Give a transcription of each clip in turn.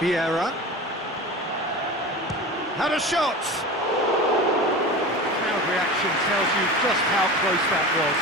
Vieira. Had a shot! Crowd reaction tells you just how close that was.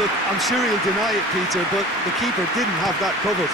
Look, I'm sure he'll deny it, Peter, but the keeper didn't have that covered.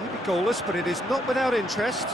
Maybe goalless, but it is not without interest.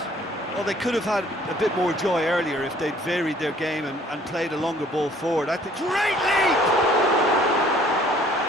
Well, they could have had a bit more joy earlier if they'd varied their game and played a longer ball forward. I think. Great leap!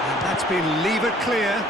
And that's been levered clear.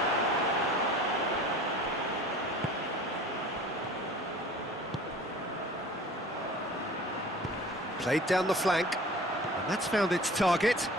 Played down the flank, and that's found its target.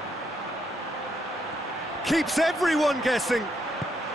Keeps everyone guessing.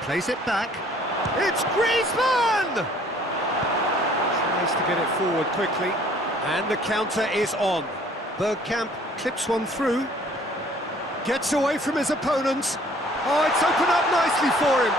Plays it back. It's Griezmann! Tries to get it forward quickly, and the counter is on. Bergkamp clips one through. Gets away from his opponents. Oh, it's opened up nicely for him.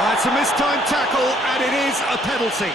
Oh, it's a mistimed tackle, and it is a penalty.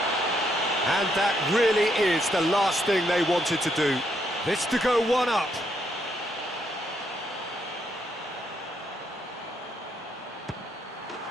And that really is the last thing they wanted to do. This to go one up.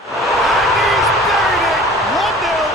And he's buried it! 1-0!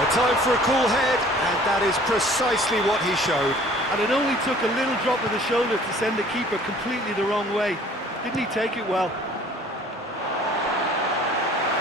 A time for a cool head, and that is precisely what he showed. And it only took a little drop of the shoulder to send the keeper completely the wrong way. Didn't he take it well?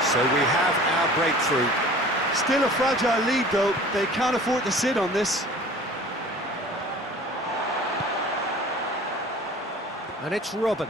So we have our breakthrough. Still a fragile lead, though. They can't afford to sit on this. And it's Robin.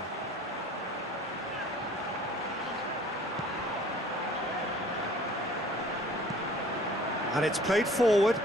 And it's played forward.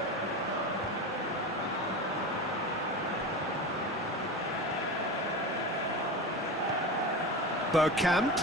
Bergkamp.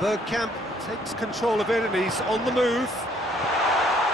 Bergkamp takes control of it and he's on the move.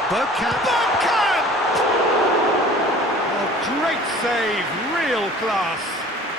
Bergkamp! Bergkamp! Oh, great save, real class.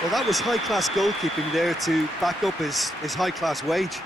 Well, that was high-class goalkeeping there to back up his high-class wage.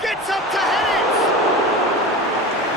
Gets up to head it!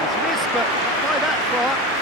He's missed, but not by that far.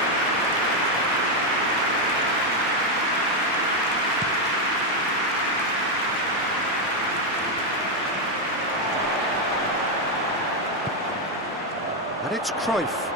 And it's Cruyff.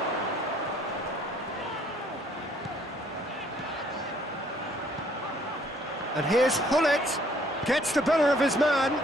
And here's Hullet. Gets the better of his man.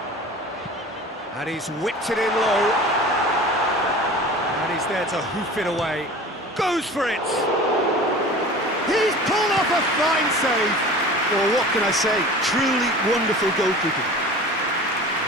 And he's whipped it in low. And he's there to hoof it away. Goes for it! He's pulled off a fine save. Well, what can I say? Truly wonderful goalkeeping.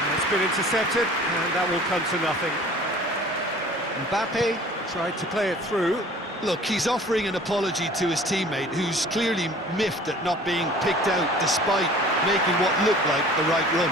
And it's been intercepted, and that will come to nothing. Mbappe tried to play it through. Look, he's offering an apology to his teammate, who's clearly miffed at not being picked out despite making what looked like the right run.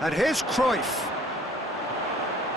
And here's Cruyff.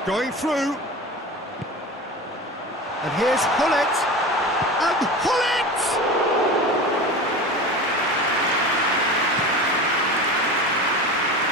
Going through. And here's Hullet. And Hullet!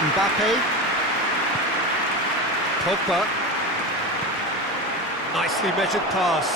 Mbappe. Pogba. Nicely measured pass.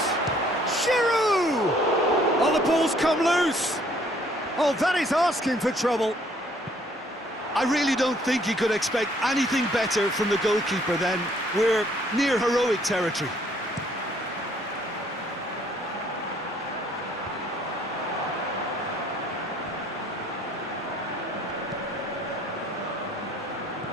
Giroud! Oh, the ball's come loose. Oh, that is asking for trouble. I really don't think you could expect anything better from the goalkeeper then. We're near heroic territory.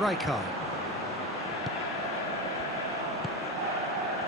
Rijkaard.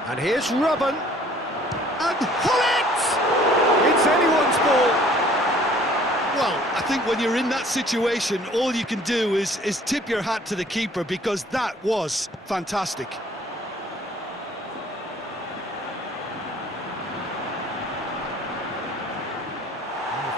And here's Robin. And Hullet! It's anyone's ball. Well, I think when you're in that situation, all you can do is tip your hat to the keeper, because that was fantastic.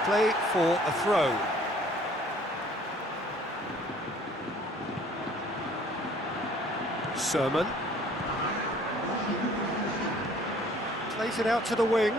Play for a throw. Sermon. Plays it out to the wing.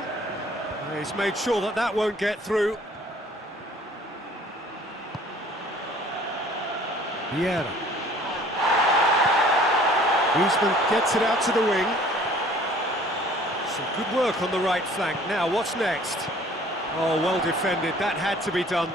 He's made sure that that won't get through. Vieira. Griezmann gets it out to the wing. Some good work on the right flank. Now, what's next? Oh, well defended. That had to be done.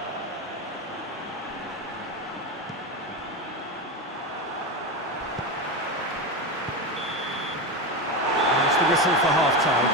There's the whistle for half-time.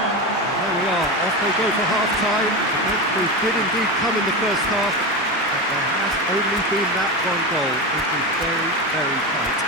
There we are, off they go for half-time. The breakthrough did indeed come in the first half, but there has only been that one goal. It is very, very tight.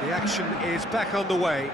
The action is back on the way.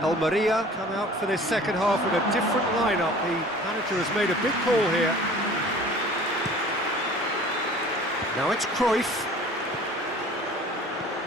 Almeria come out for this second half with a different lineup. The manager has made a big call here. Now it's Cruyff.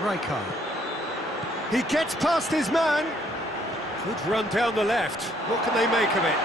Rijkaard. He gets past his man. Good run down the left. What can they make of it?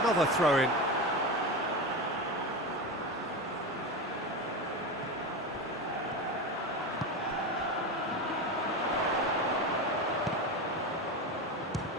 Another throw-in.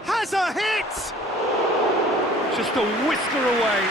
Has a hit! Just a whisker away.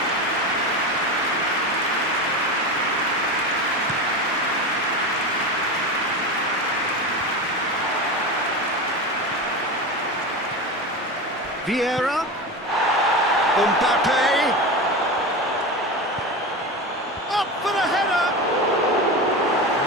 Vieira. Mbappe. Up for the header!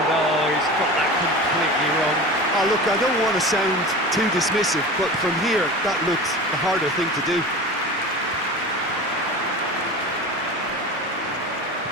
No, he's got that completely wrong. Oh, look, I don't want to sound too dismissive, but from here, that looks the harder thing to do.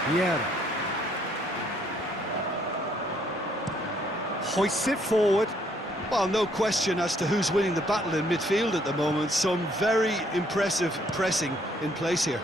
Vieira. Hoists it forward. Well, no question as to who's winning the battle in midfield at the moment. Some very impressive pressing in place here.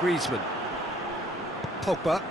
Griezmann. Pogba.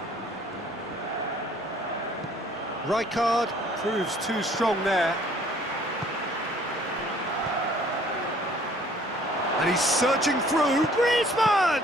Rijkaard proves too strong there. And he's surging through. Griezmann!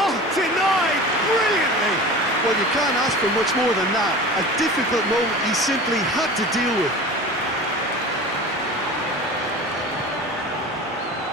Oh, denied brilliantly. Well, you can't ask for much more than that. A difficult moment he simply had to deal with.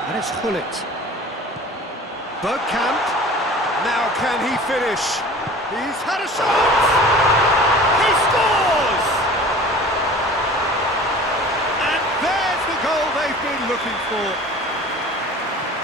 And it's Gullit. Bergkamp. Now can he finish? He's had a shot! He scores! And there's the goal they've been looking for.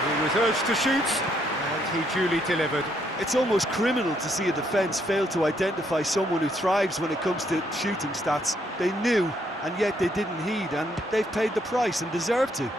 He was urged to shoot, and he duly delivered. It's almost criminal to see a defence fail to identify someone who thrives when it comes to shooting stats. They knew, and yet they didn't heed, and they've paid the price and deserve to.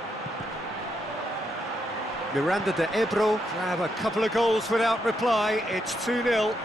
Miranda de Ebro grab a couple of goals without reply. It's 2-0.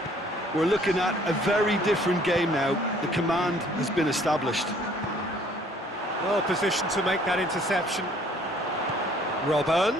We're looking at a very different game now. The command has been established. Well positioned to make that interception. Robben.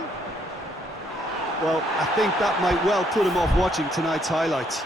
Well, I think that might well put him off watching tonight's highlights.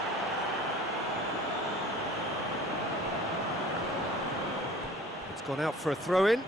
It's gone out for a throw-in.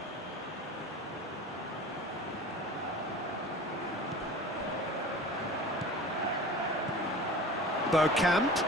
Bergkamp.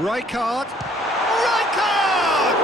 Rijkaard. Rijkaard!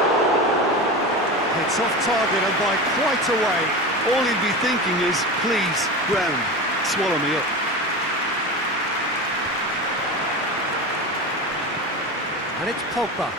It's off target and by quite a way. All he'd be thinking is, please, ground, swallow me up. And it's Pogba.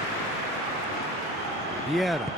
Vieira.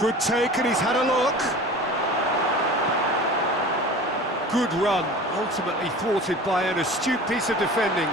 Good take, and he's had a look. Good run, ultimately thwarted by an astute piece of defending.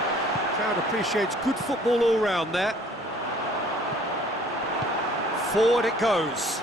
Crowd appreciates good football all round there. Forward it goes.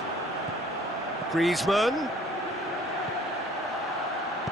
Griezmann.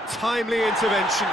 Timely intervention.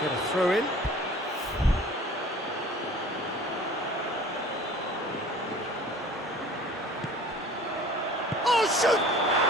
Get a throw in. Oh, shoot!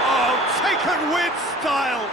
Oh, taken with style.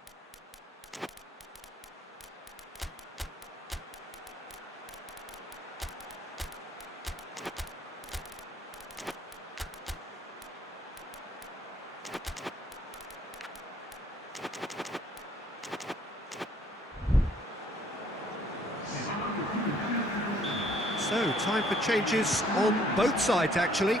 So, time for changes on both sides, actually.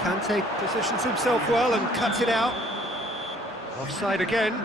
Kante positions himself well and cuts it out. Offside again.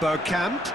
Bergkamp.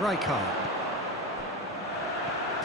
Rijkaard.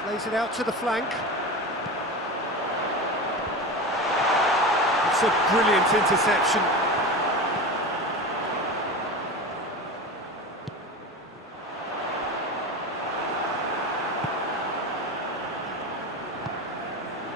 Plays it out to the flank. It's a brilliant interception.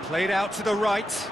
Played out to the right. For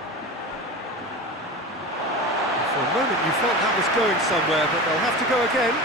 a moment you felt that was going somewhere, but they'll have to go again.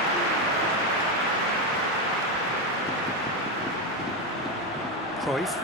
Cruyff.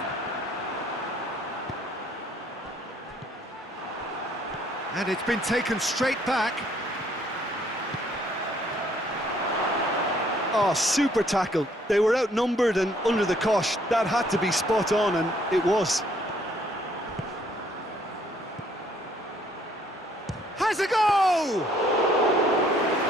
And it's been taken straight back. Oh, super tackle. They were outnumbered and under the cosh. That had to be spot on, and it was. Has a go!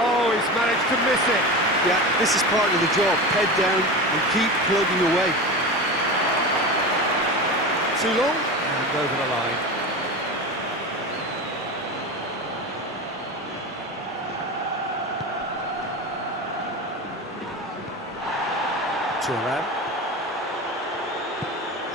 Oh, he's managed to miss it. Yeah, this is part of the job. Head down and keep plugging away. Too long, and over the line. Thuram.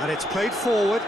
And it's played forward.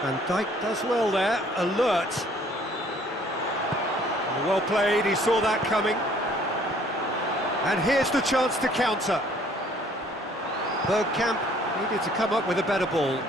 Van Dijk does well there, alert. Well played, he saw that coming. And here's the chance to counter. Bergkamp needed to come up with a better ball.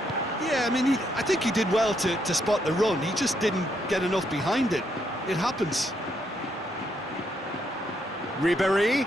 Yeah, I mean, I think he did well to spot the run. He just didn't get enough behind it. It happens. Ribéry.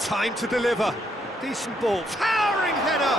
Time to deliver. Decent ball. Towering header!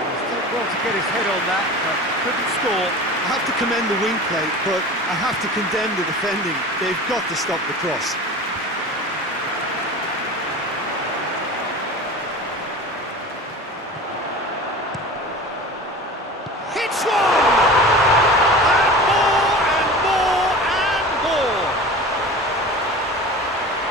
He's done well to get his head on that, but couldn't score. I have to commend the wing play, but I have to condemn the defending. They've got to stop the cross. Hits one! And more, and more, and more!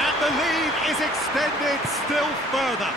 And the lead is extended still further.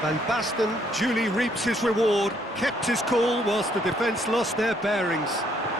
Van Basten duly reaps his reward, kept his cool whilst the defence lost their bearings.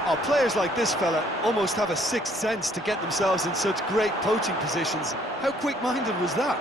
Oh, players like this fella almost have a sixth sense to get themselves in such great poaching positions. How quick-minded was that?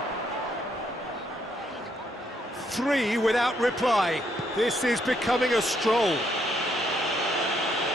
3 without reply. This is becoming a stroll.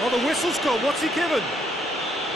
Oh, the whistle's gone. What's he given?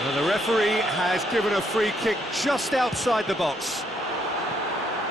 And the referee has given a free kick just outside the box.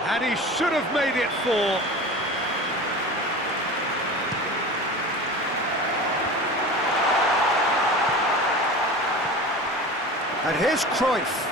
And he should have made it 4. And here's Cruyff.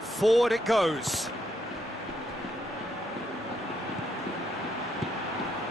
Forward it goes.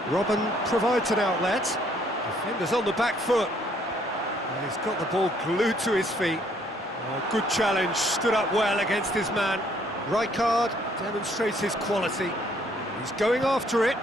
Robben provides an outlet. Defender's on the back foot. And he's got the ball glued to his feet. Oh, good challenge, stood up well against his man. Rijkaard demonstrates his quality. He's going after it.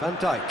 Van Dijk.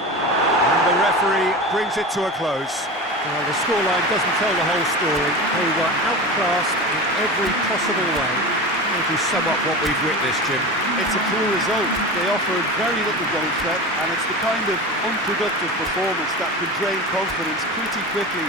And the referee brings it to a close. Well, the scoreline doesn't tell the whole story. They were outclassed in every possible way. Maybe sum up what we've witnessed, Jim. It's a poor result. They offered very little goal threat, and it's the kind of unproductive performance that can drain confidence pretty quickly.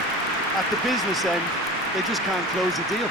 At the business end, they just can't close the deal.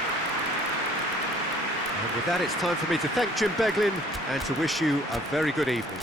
And with that, it's time for me to thank Jim Beglin and to wish you a very good evening.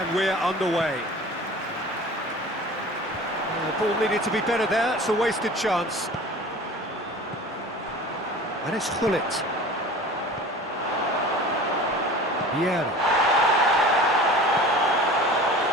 And we're underway. The ball needed to be better there, it's a wasted chance. And it's Gullit. Vieira.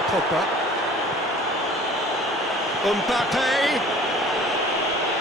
Pogba. Mbappe.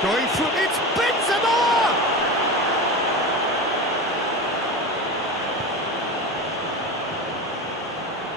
Going through, it's Benzema!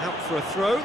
Out for a throw.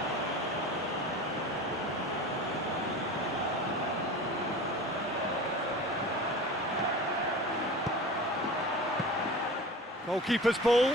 Goalkeeper's ball.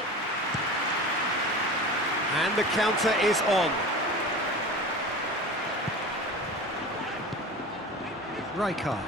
And the counter is on. Rijkaard.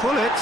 Gullit.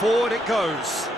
Forward it goes.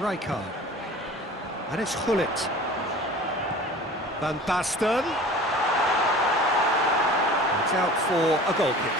Rijkaard. And it's Gullit. Van Basten. It's out for a goal kick.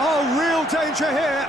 Oh, real danger here.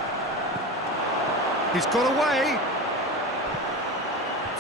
He's got away.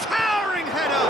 Towering header.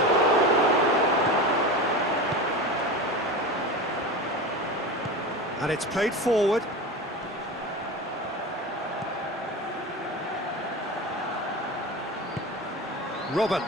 And it's played forward. Robben.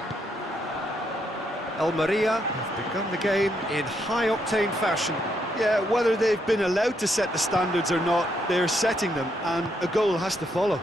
Almeria have begun the game in high-octane fashion. Yeah, whether they've been allowed to set the standards or not, they're setting them, and a goal has to follow.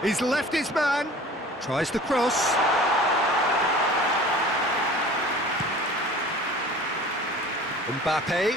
He's left his man. Tries the cross. Mbappe.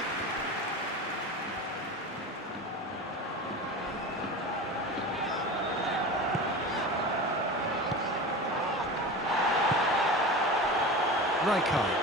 Rijkaard.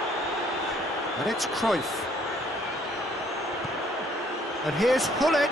And it's Cruyff. And here's Gullit.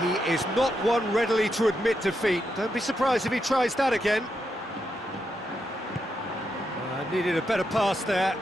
He is not one readily to admit defeat. Don't be surprised if he tries that again. Needed a better pass there.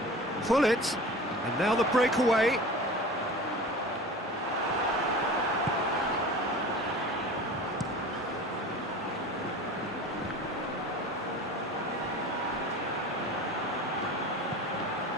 Gullit. And now the breakaway.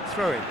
Throw in.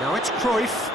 Now it's Cruyff.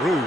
Roux.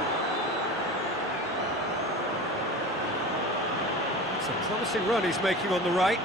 It's a promising run he's making on the right.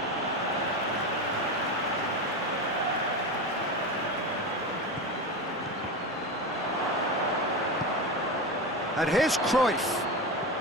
And here's Cruyff.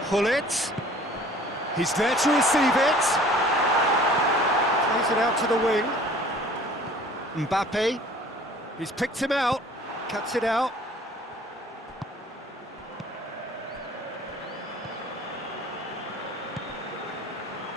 Gullit. He's there to receive it. Plays it out to the wing. Mbappe. He's picked him out. Cuts it out.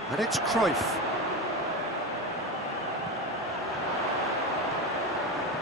And it's Cruyff.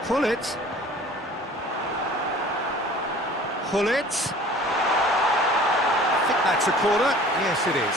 Gullit. Gullit. I think that's a corner. Yes, it is.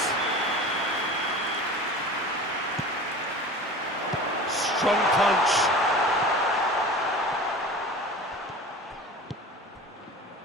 Strong punch.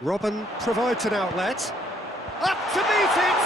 Robben provides an outlet. Up to meet it!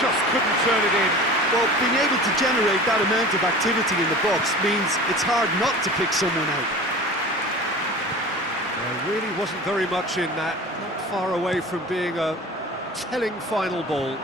Just couldn't turn it in. Well, being able to generate that amount of activity in the box means it's hard not to pick someone out. There really wasn't very much in that. Not far away from being a telling final ball.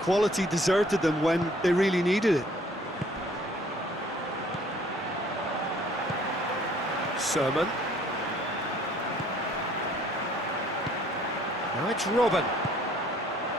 Quality deserted them when they really needed it. Sermon. Now it's Robben.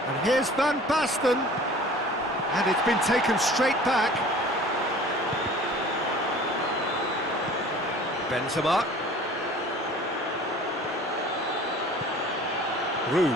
And here's Van Basten. And it's been taken straight back. Benzema. Roux.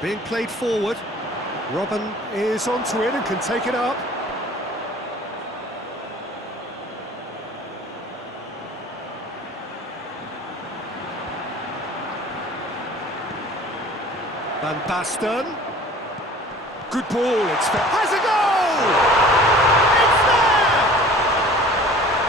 being played forward. Robben is onto it and can take it up. Van Basten. Good ball, has a goal! It's there!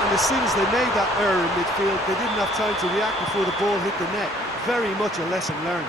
And as soon as they made that error in midfield, they didn't have time to react before the ball hit the net. Very much a lesson learned.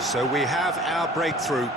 So we have our breakthrough.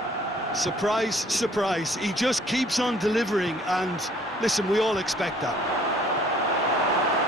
Surprise, surprise. He just keeps on delivering, and listen, we all expect that.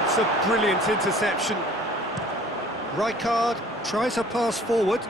It's a brilliant interception. Rijkaard tries a pass forward.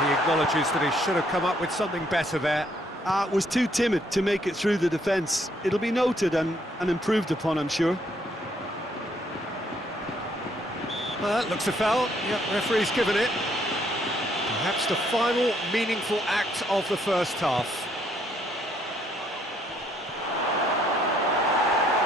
He acknowledges that he should have come up with something better there. Was too timid to make it through the defence. It'll be noted and improved upon, I'm sure. Looks a foul. Yep, referee's given it. Perhaps the final meaningful act of the first half.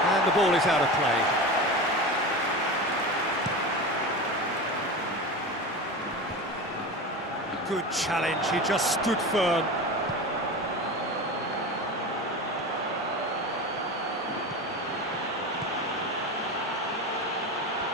And the ball is out of play. Good challenge, he just stood firm.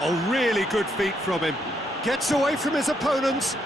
A really good feat from him. Gets away from his opponents.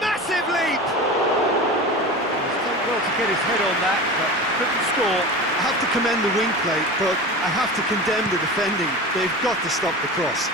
Massive leap! He's done well to get his head on that, but couldn't score. I have to commend the wing play, but I have to condemn the defending. They've got to stop the cross.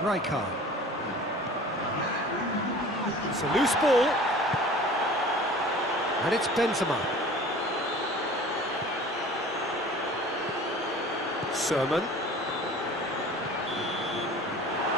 Rijkaard. It's a loose ball. And it's Benzema. Sermon.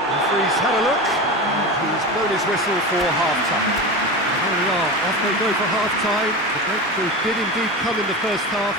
Referee's had a look, and he's blown his whistle for half-time. There we are, off they go for half-time. The breakthrough did indeed come in the first half,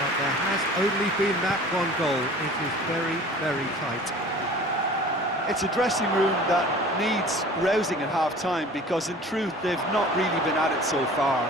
but there has only been that one goal. It is very, very tight. It's a dressing room that needs rousing at half-time, because in truth they've not really been at it so far.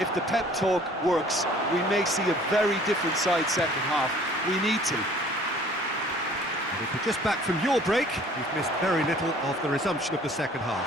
If the pep talk works, we may see a very different side second half. We need to. And if you're just back from your break, you've missed very little of the resumption of the second half.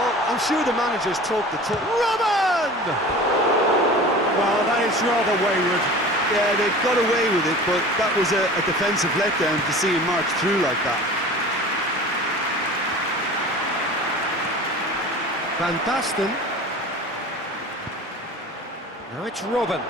Well, I'm sure the managers talked the talk. Robben! Well, that is rather wayward. Yeah, they've got away with it, but that was a defensive letdown to see him march through like that. Van Basten. Now it's Robben.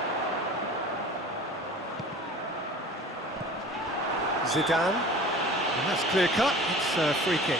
Zidane. And that's clear cut. It's a free kick.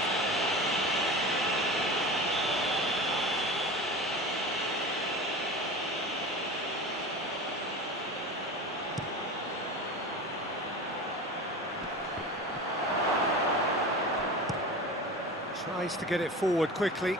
Tries to get it forward quickly.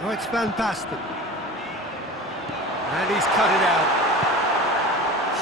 Now it's Van Basten. And he's cut it out.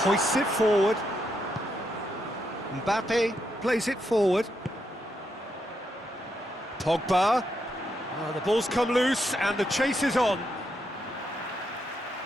Hoists it forward. Mbappe plays it forward. Pogba. Oh, the ball's come loose and the chase is on.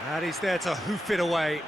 And he's there to hoof it away.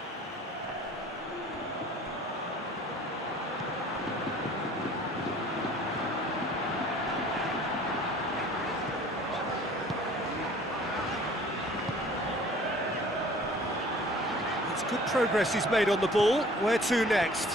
Good progress he's made on the ball. Where to next?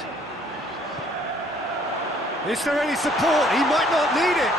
Is there any support? He might not need it.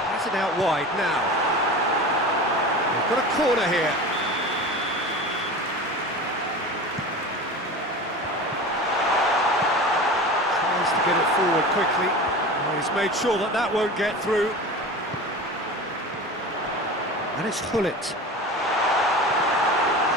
He has it out wide now. They've got a corner here. Tries to get it forward quickly. Oh, he's made sure that that won't get through. And it's Hullet.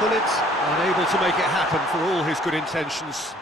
Hullet unable to make it happen for all his good intentions.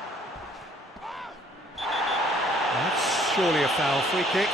That's surely a foul. Free kick.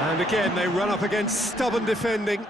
And again they run up against stubborn defending.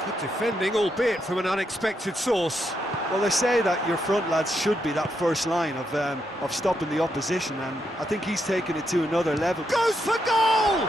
Could Defending, albeit from an unexpected source. Well, they say that your front lads should be that first line of stopping the opposition, and I think he's taken it to another level. Goes for goal!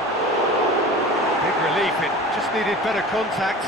Big relief, it just needed better contact.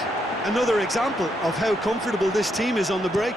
Another example of how comfortable this team is on the break.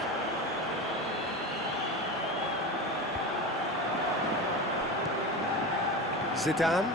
Zidane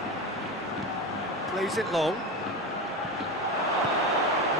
plays it long.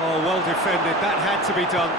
Oh, well defended, that had to be done.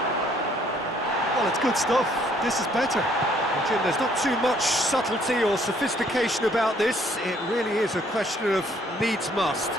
Well, it's good stuff. This is better. And Jim, there's not too much subtlety or sophistication about this. It really is a question of needs must.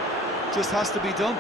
Just has to be done.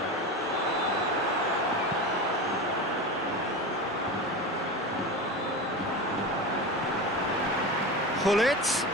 Pullet.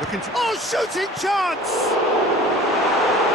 Looking to... Oh, shooting chance!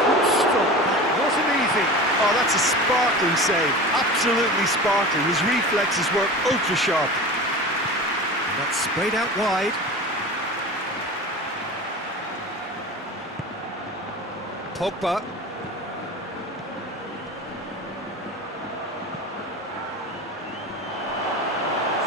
Good stop. That wasn't easy. Oh, that's a sparkling save. Absolutely sparkling. His reflexes were ultra sharp. And that's sprayed out wide. Pogba.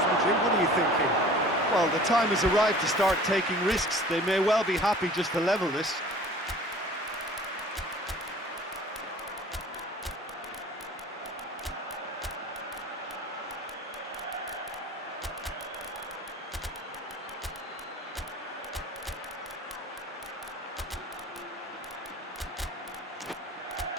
So, Jim, what are you thinking? Well, the time has arrived to start taking risks. They may well be happy just to level this.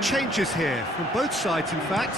Changes here from both sides, in fact.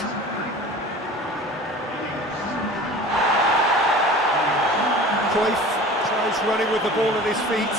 Cruyff tries running with the ball at his feet.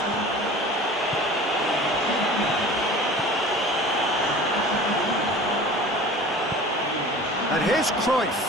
And here's Cruyff.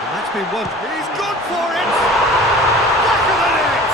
And that's been won. He's gone for it! Back of the net!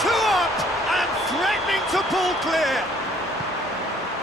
2 up and threatening to pull clear.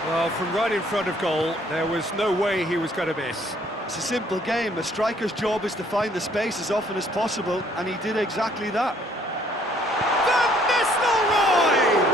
Well, from right in front of goal, there was no way he was going to miss. It's a simple game. A striker's job is to find the space as often as possible, and he did exactly that. Van Nistelrooy!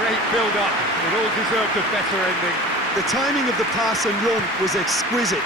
Great build-up. It all deserved a better ending. The timing of the pass and run was exquisite.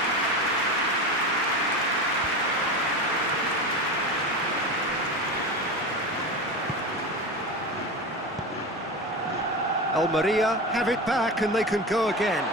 Almeria have it back and they can go again.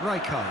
Rijkaard.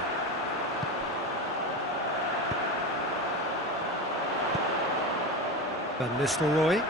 Van Nistelrooy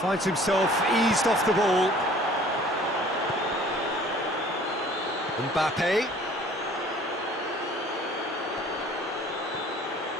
finds himself eased off the ball. Mbappe.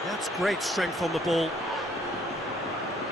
That's great strength on the ball.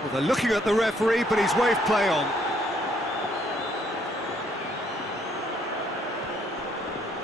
Well, they're looking at the referee, but he's waved play on.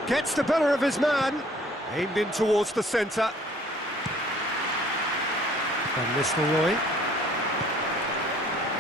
Gets the better of his man. Aimed in towards the centre. Van Nistelrooy.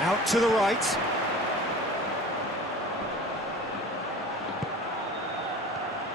Out to the right.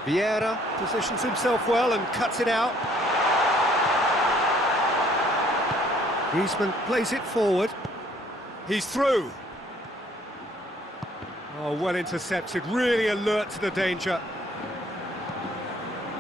Vieira positions himself well and cuts it out. Griezmann plays it forward. He's through. Oh, well intercepted, really alert to the danger.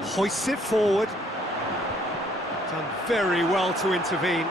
Hoists it forward. Done very well to intervene.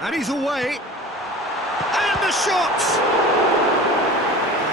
And he's away. And the shot!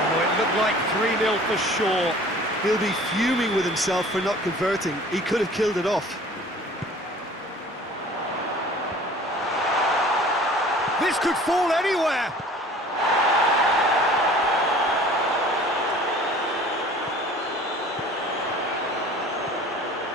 Oh, it looked like 3-0 for sure. He'll be fuming with himself for not converting. He could have killed it off. This could fall anywhere.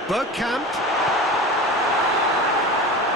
Bergkamp.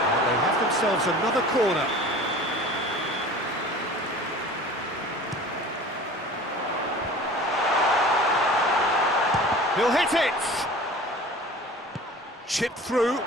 And they have themselves another corner. He'll hit it! Chip through.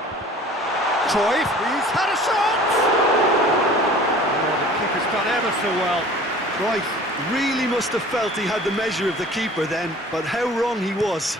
Cruyff, he's had a shot! Oh, the keeper's done ever so well. Right, really must have felt he had the measure of the keeper then, but how wrong he was.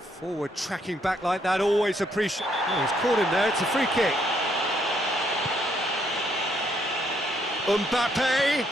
Forward tracking back like that, always appreciate. Oh, he's caught him there, it's a free kick. Mbappe!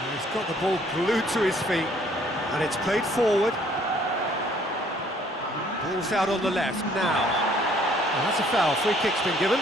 And he's got the ball glued to his feet, and it's played forward. Ball's out on the left now. Oh, that's a foul, free kick's been given.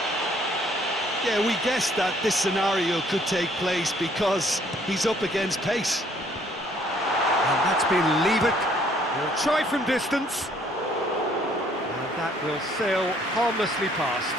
Yeah, we guessed that this scenario could take place because he's up against pace. And that's been levered. He'll try from distance. And that will sail harmlessly past.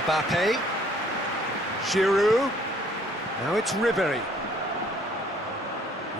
Mbappe. Giroud. Now it's Ribéry.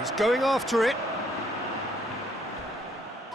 He's going after it.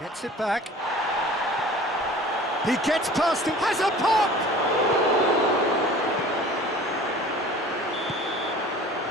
Gets it back. He gets past it. Has a pop!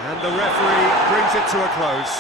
And the referee brings it to a close.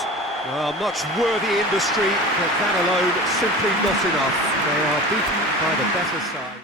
Well, much worthy industry, but that alone simply not enough. They are beaten by the better side.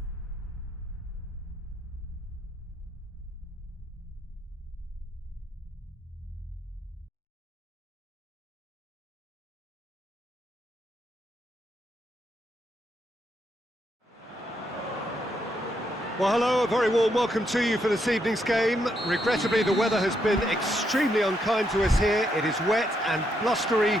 Well, hello, a very warm welcome to you for this evening's game. Regrettably, the weather has been extremely unkind to us here. It is wet and blustery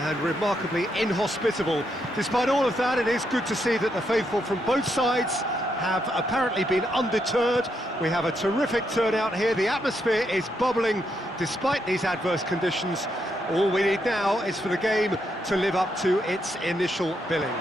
and remarkably inhospitable. Despite all of that, it is good to see that the faithful from both sides have apparently been undeterred. We have a terrific turnout here. The atmosphere is bubbling despite these adverse conditions. All we need now is for the game to live up to its initial billing.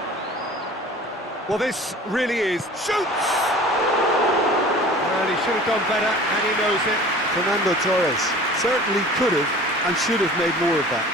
Well, this really is... Shoots! And he should have done better, and he knows it. Fernando Torres certainly could have and should have made more of that.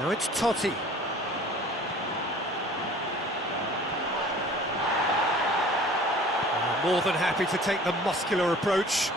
Now it's Totti. More than happy to take the muscular approach.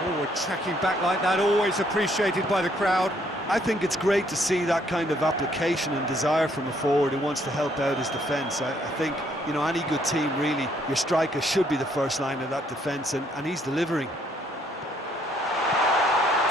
Forward tracking back like that, always appreciated by the crowd. I think it's great to see that kind of application and desire from a forward who wants to help out his defence. I think, you know, any good team, really, your striker should be the first line of that defence, and he's delivering.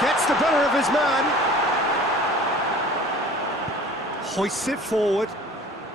Gets the better of his man. Hoists it forward.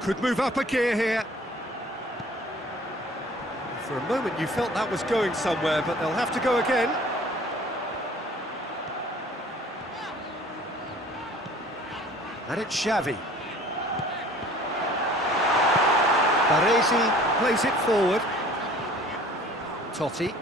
Could move up a gear here. For a moment you felt that was going somewhere, but they'll have to go again. And it's Xavi. Baresi plays it forward. Totti.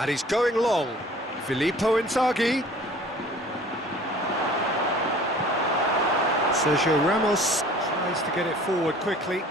And he's going long. Filippo Inzaghi. Sergio Ramos tries to get it forward quickly.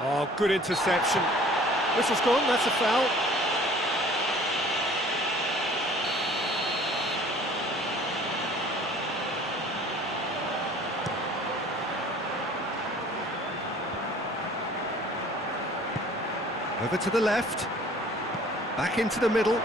Oh, good interception. Whistle's gone, that's a foul. Over to the left, back into the middle.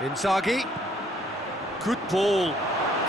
Inzaghi, good ball,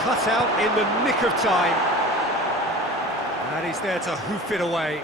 cut out in the nick of time. And he's there to hoof it away.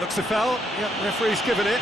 Looks a foul. Yep, referee's given it.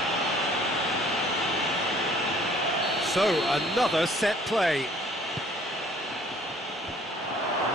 So, another set play.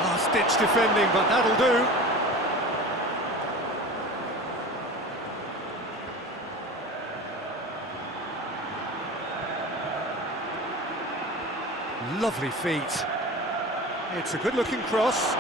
Last-ditch defending, but that'll do. Lovely feet. It's a good-looking cross.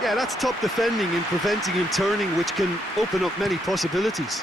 Yeah, that's top defending in preventing him turning, which can open up many possibilities.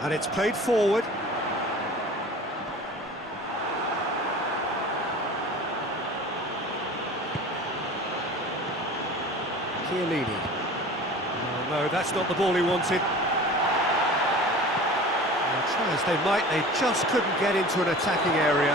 And it's played forward. Chiellini. Oh no, that's not the ball he wanted. Try as they might, they just couldn't get into an attacking area.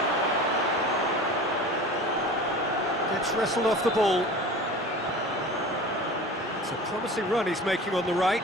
Gets wrestled off the ball. It's a promising run he's making on the right.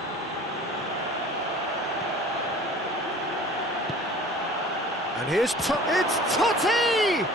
And here's it's Totti!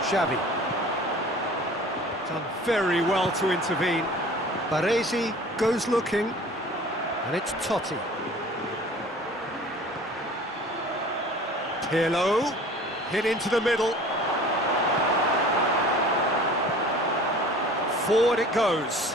Xavi. Done very well to intervene. Baresi goes looking, and it's Totti. Pirlo, hit into the middle. Forward it goes.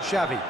Xavi.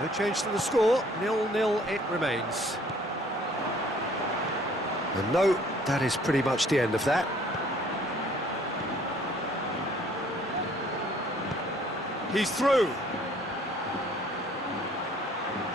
No change to the score, 0-0 it remains. And no, that is pretty much the end of that. He's through.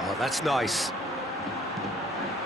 Oh, that's nice.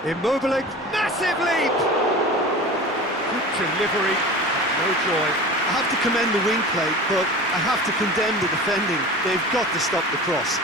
Immobile, massive leap! Good delivery, no joy. I have to commend the wing play, but I have to condemn the defending. They've got to stop the cross.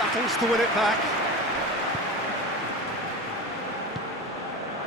Battles to win it back.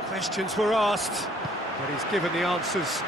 Questions were asked, but he's given the answers.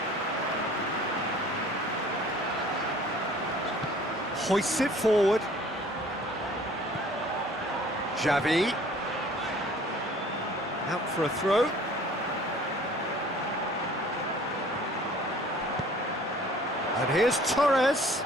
Hoists it forward. Xavi. Out for a throw. And here's Torres.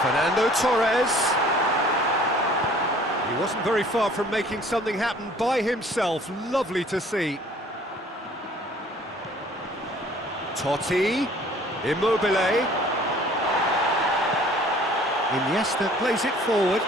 Fernando Torres. He wasn't very far from making something happen by himself. Lovely to see. Totti. Immobile. Iniesta plays it forward,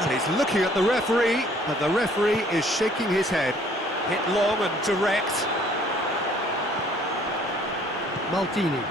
and he's looking at the referee, but the referee is shaking his head. Hit long and direct. Maldini.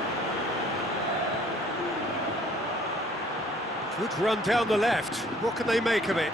Good run down the left. What can they make of it?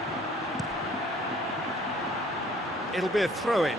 It'll be a throw-in.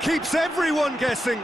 Keeps everyone guessing.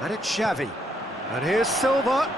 And it's Xavi. And here's Silva.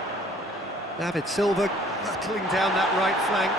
David Silva rattling down that right flank.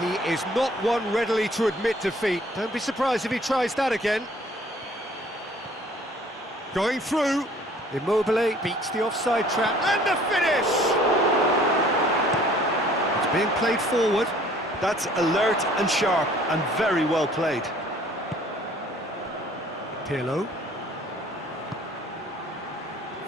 He is not one readily to admit defeat. Don't be surprised if he tries that again. Going through. Immobile beats the offside trap. And the finish! It's being played forward. That's alert and sharp and very well played. Pirlo.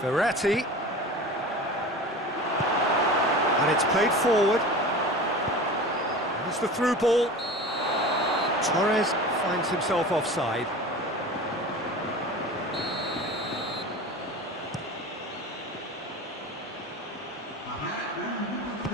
Verratti. And it's played forward. There's the through ball. Torres finds himself offside.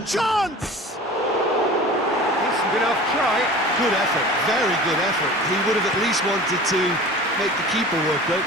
Chance! Decent enough try. Good effort, very good effort. He would have at least wanted to make the keeper work out.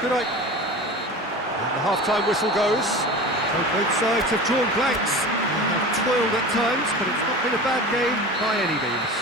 Good eye. And the half-time whistle goes. So both sides have drawn blanks. They have toiled at times, but it's not been a bad game by any means.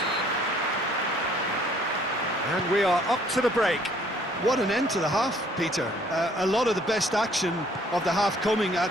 And we are up to the break. What an end to the half, Peter. A lot of the best action of the half coming at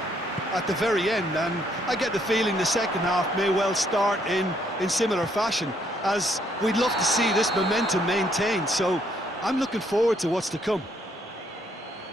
the very end, and I get the feeling the second half may well start in similar fashion, as we'd love to see this momentum maintained, so I'm looking forward to what's to come.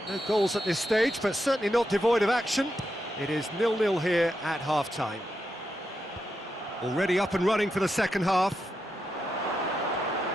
No goals at this stage, but certainly not devoid of action. It is 0-0 here at half-time. Already up and running for the second half.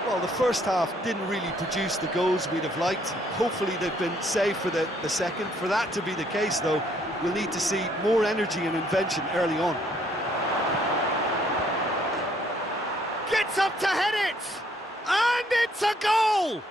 Well, the first half didn't really produce the goals we'd have liked. Hopefully they've been saved for the second. For that to be the case, though, we'll need to see more energy and invention early on. Gets up to head it! And it's a goal!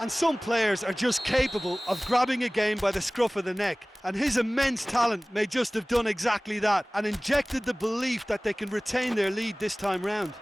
And some players are just capable of grabbing a game by the scruff of the neck, and his immense talent may just have done exactly that and injected the belief that they can retain their lead this time round.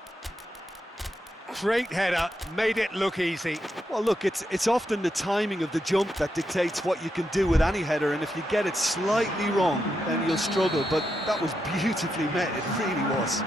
Great header, made it look easy. Well, look, it's often the timing of the jump that dictates what you can do with any header, and if you get it slightly wrong, then you'll struggle, but that was beautifully met, it really was.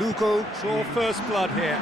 Lugo saw first blood here.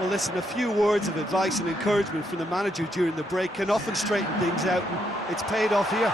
Well, listen, a few words of advice and encouragement from the manager during the break can often straighten things out, and it's paid off here.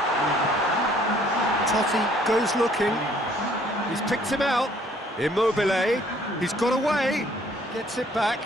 Totti goes looking. He's picked him out. Immobile. He's got away. Gets it back.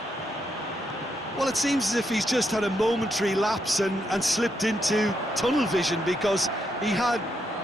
Well, it seems as if he's just had a momentary lapse and slipped into tunnel vision, because he had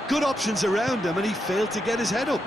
good options around him and he failed to get his head up.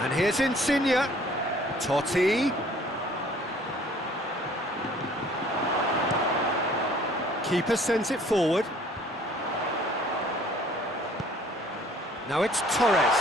And here's Insigne. Totti. Keeper sends it forward. Now it's Torres.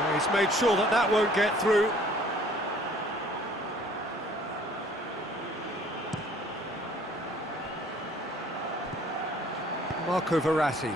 Oh, he's made sure that that won't get through. Marco Verratti.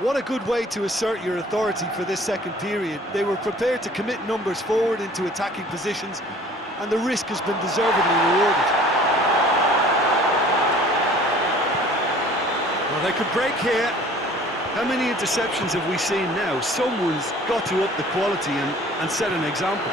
What a good way to assert your authority for this second period. They were prepared to commit numbers forward into attacking positions, and the risk has been deservedly rewarded. Well, they could break here. How many interceptions have we seen now? Someone's got to up the quality and set an example.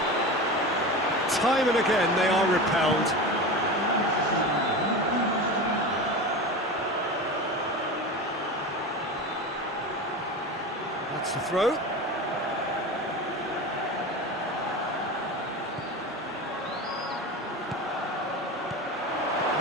Time and again they are repelled. That's the throw.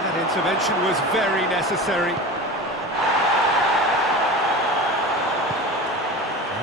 That intervention was very necessary.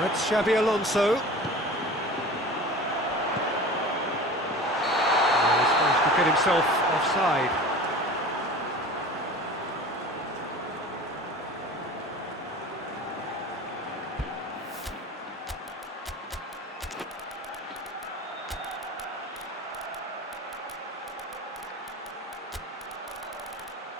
That's Xabi Alonso. He's managed to get himself offside.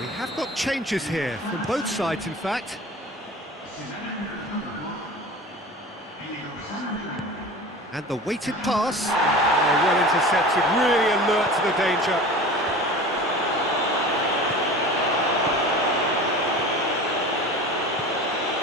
We have got changes here, from both sides in fact. And the weighted pass. Oh, well intercepted, really alert to the danger.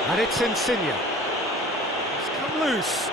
And it's Insigne. It's come loose.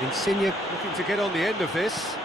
Insigne looking to get on the end of this.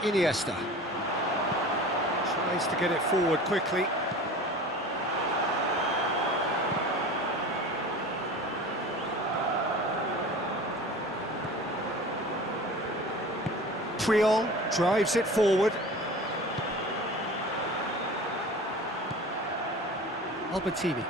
Iniesta. Tries to get it forward quickly. Puyol drives it forward. Albertini.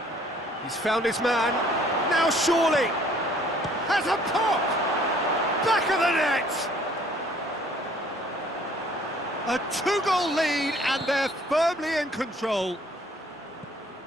He's found his man. Now surely has a pop. Back of the net. A 2-goal lead and they're firmly in control.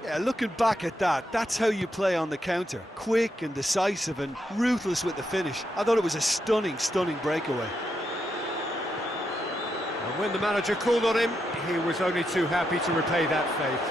Yeah, looking back at that, that's how you play on the counter. Quick and decisive and ruthless with the finish. I thought it was a stunning, stunning breakaway. And when the manager called on him, he was only too happy to repay that faith.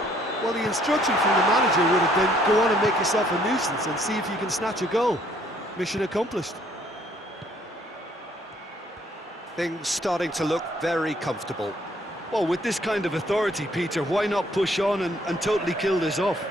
Well, the instruction from the manager would have been, go on and make yourself a nuisance and see if you can snatch a goal. Mission accomplished. Things starting to look very comfortable. Well, with this kind of authority, Peter, why not push on and totally kill this off?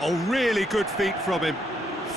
Oh, really good feet from him.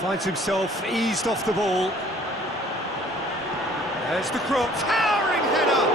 Finds himself eased off the ball. There's the cross. Towering header!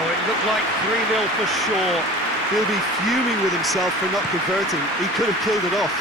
Oh, it looked like 3-0 for sure. He'll be fuming with himself for not converting. He could have killed it off.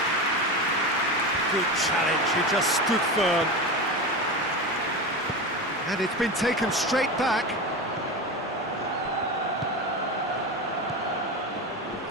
Good challenge, he just stood firm. And it's been taken straight back.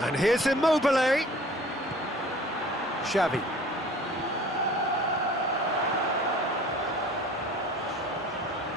And here's Immobile. Xavi.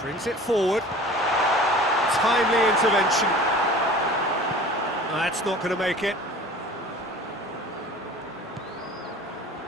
Brings it forward. Timely intervention. That's not going to make it.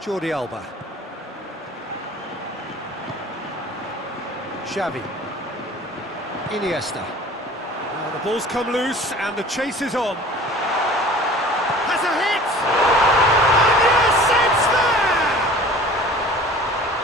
Jordi Alba. Xavi. Iniesta. Now the ball's come loose and the chase is on. Has a hit! And yes, it's there!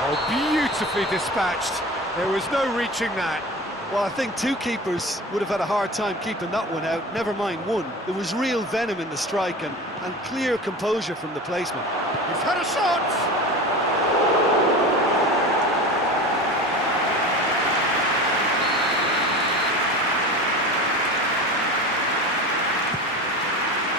Oh, beautifully dispatched. There was no reaching that. Well, I think two keepers would have had a hard time keeping that one out, never mind one. There was real venom in the strike and clear composure from the placement. He's had a shot!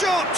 Shot!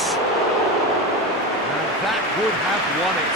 And that would have won it.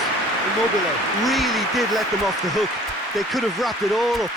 Immobile really did let them off the hook. They could have wrapped it all up.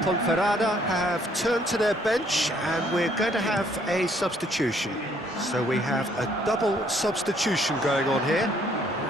Ponferrada have turned to their bench and we're going to have a substitution. So we have a double substitution going on here.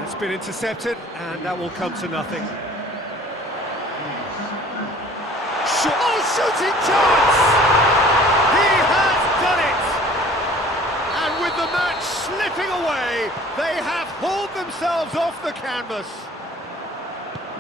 It's been intercepted and that will come to nothing. Shooting chance! He has done it! And with the match slipping away, they have hauled themselves off the canvas.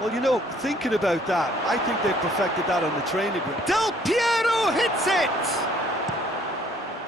Well, you know, thinking about that, I think they've perfected that on the training ground. Del Piero hits it!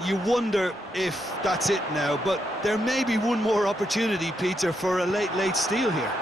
You wonder if that's it now, but there may be one more opportunity, Peter, for a late steal here.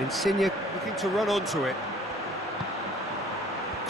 Insigne looking to run onto it.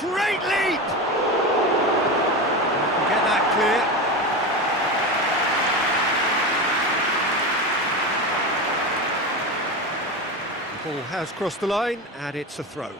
Great leap! Get that clear. Ball has crossed the line and it's a throw.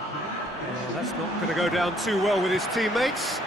Well, that's not going to go down too well with his teammates.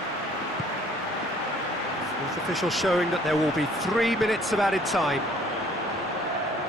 Fourth official showing that there will be 3 minutes of added time.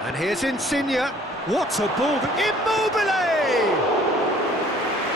And here's Insigne. What a ball! Immobile!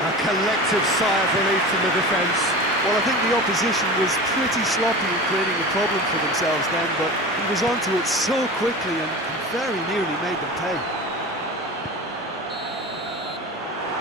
A collective sigh of relief from the defence. Well, I think the opposition was pretty sloppy in creating a problem for themselves then, but he was onto it so quickly and very nearly made them pay.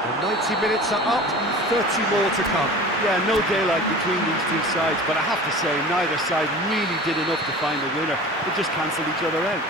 The 90 minutes are up. 30 more to come. Yeah, no daylight between these two sides, but I have to say, neither side really did enough to find a winner. They just cancelled each other out.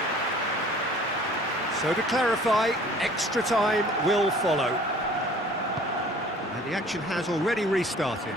So to clarify, extra time will follow. And the action has already restarted.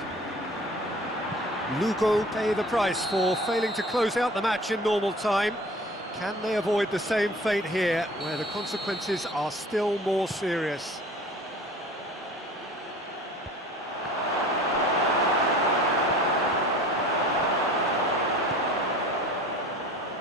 Lugo pay the price for failing to close out the match in normal time. Can they avoid the same fate here, where the consequences are still more serious?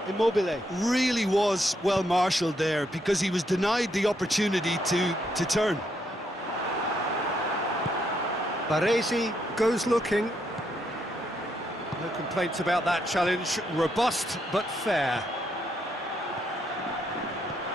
Immobile. Really was well marshalled there, because he was denied the opportunity to turn. Baresi goes looking. No complaints about that challenge. Robust but fair.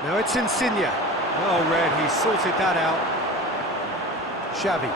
Now it's Insigne. Well read, he sorted that out. Xavi.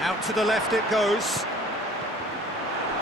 Out to the left it goes.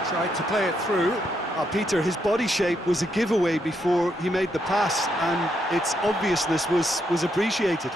Tried to play it through. Peter, his body shape was a giveaway before he made the pass, and its obviousness was appreciated.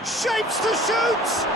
Shapes to shoot!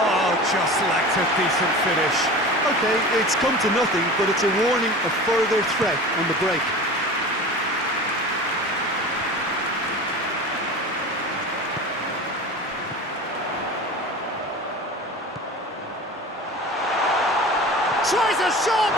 Oh, just lacked a decent finish. Okay, it's come to nothing, but it's a warning of further threat on the break. Tries a shot!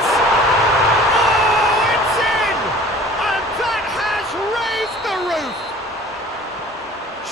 Oh, it's in! And that has raised the roof!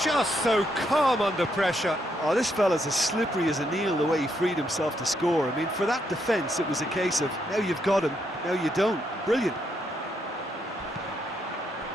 Just so calm under pressure. Oh, this fella's as slippery as a needle the way he freed himself to score. I mean, for that defence, it was a case of, now you've got him, now you don't. Brilliant.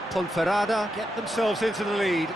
Ponferrada get themselves into the lead.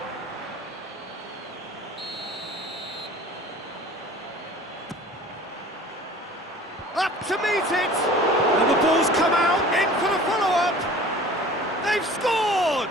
Up to meet it! And the ball's come out, in for the follow-up! They've scored!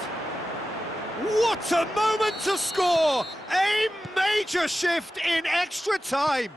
What a moment to score! A major shift in extra time!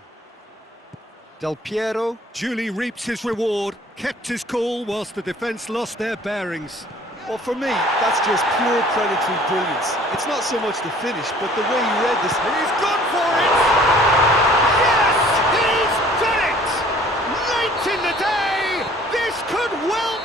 Del Piero duly reaps his reward, kept his cool whilst the defence lost their bearings. Well, for me, that's just pure predatory brilliance. It's not so much the finish, but the way he read this. And he's gone for it! Yes! He's done it! Late in the day, this could well...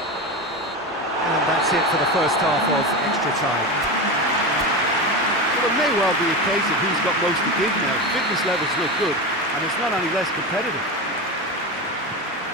And that's it for the first half of extra time. Well, it may well be a case of who's got most to give now. Fitness levels look good, and it's not any less competitive.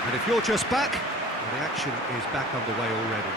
And if you're just back, well, the action is back underway already.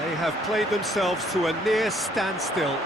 They have played themselves to a near standstill.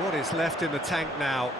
What is left in the tank now?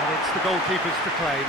And it's the goalkeepers to claim.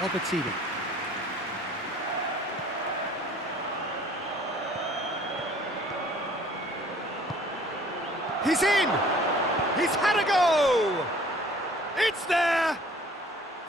Albertini. He's in! He's had a go! It's there!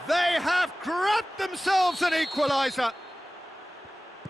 They have grabbed themselves an equaliser!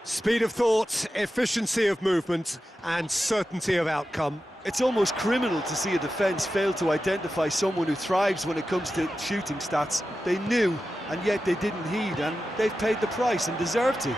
Speed of thought, efficiency of movement, and certainty of outcome. It's almost criminal to see a defence fail to identify someone who thrives when it comes to shooting stats. They knew, and yet they didn't heed, and they've paid the price and deserve to.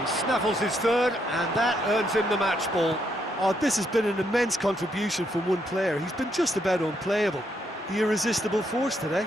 He snaffles his third, and that earns him the match ball. Oh, this has been an immense contribution from one player. He's been just about unplayable. The irresistible force today.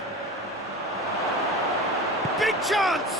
Big chance!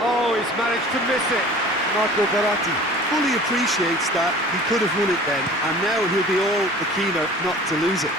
Oh, he's managed to miss it. Marco Verratti fully appreciates that he could have won it then, and now he'll be all the keener not to lose it.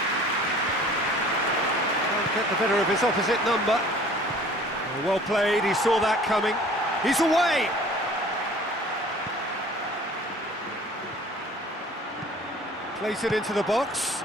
Can't get the better of his opposite number. Oh, well played, he saw that coming. He's away! Place it into the box.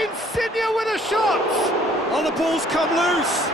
Insigne with a shot! Oh, the ball's come loose!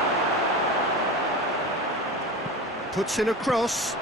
Puts in a cross.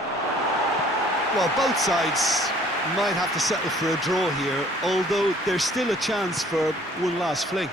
Well, both sides might have to settle for a draw here, although there's still a chance for one last fling.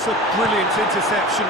That's a brilliant interception.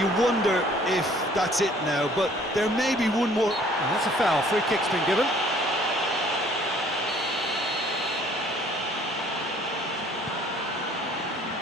You wonder if that's it now, but there may be one more. And that's a foul. Free kick's been given.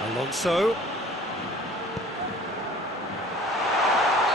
Alonso.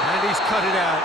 And he's cut it out.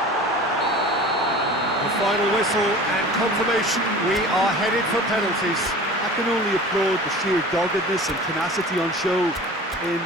The final whistle and confirmation we are headed for penalties. I can only applaud the sheer doggedness and tenacity on show in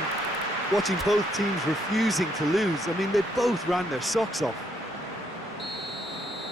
watching both teams refusing to lose. I mean, they both ran their socks off.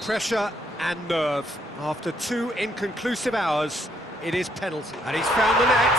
Pressure and nerve. After 2 inconclusive hours, it is penalty. And he's found the net.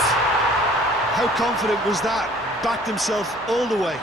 How confident was that? Backed himself all the way.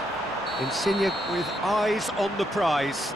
Insigne with eyes on the prize.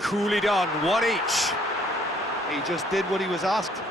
Coolly done, 1 each. He just did what he was asked.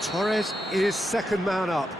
Torres is second man up.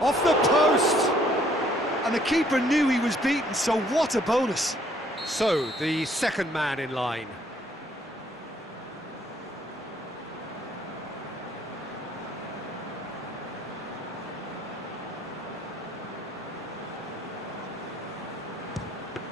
Off the post! And the keeper knew he was beaten, so what a bonus. So, the second man in line.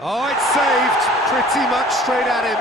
Oh, it's saved! Pretty much straight at him.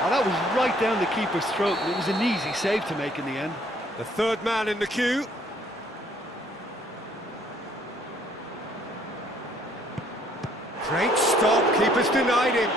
Oh, that was right down the keeper's throat, and it was an easy save to make in the end. The third man in the queue. Great stop, keeper's denied him.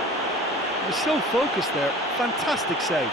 He was so focused there. Fantastic save.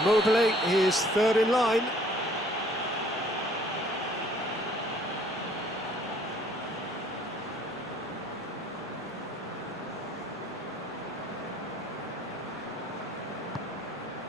Immobile is third in line.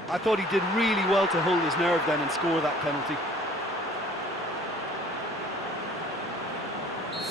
I thought he did really well to hold his nerve then and score that penalty.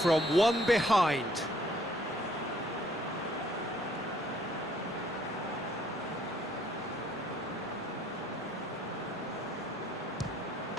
From one behind.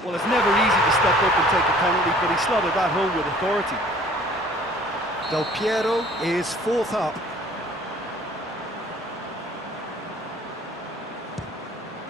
Well, it's never easy to step up and take a penalty, but he slotted that home with authority. Del Piero is fourth up.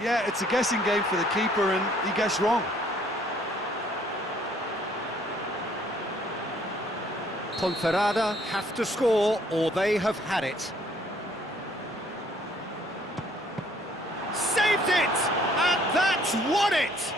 Yeah, it's a guessing game for the keeper, and he guessed wrong. Ponferrada have to score or they have had it. Saved it! And that's won it!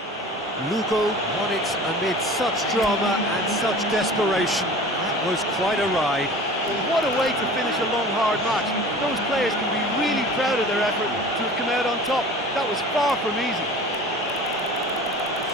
Lugo won it amid such drama and such desperation. That was quite a ride. Well, what a way to finish a long, hard match. Those players can be really proud of their effort to have come out on top. That was far from easy.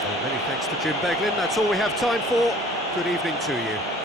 So many thanks to Jim Beglin. That's all we have time for. Good evening to you.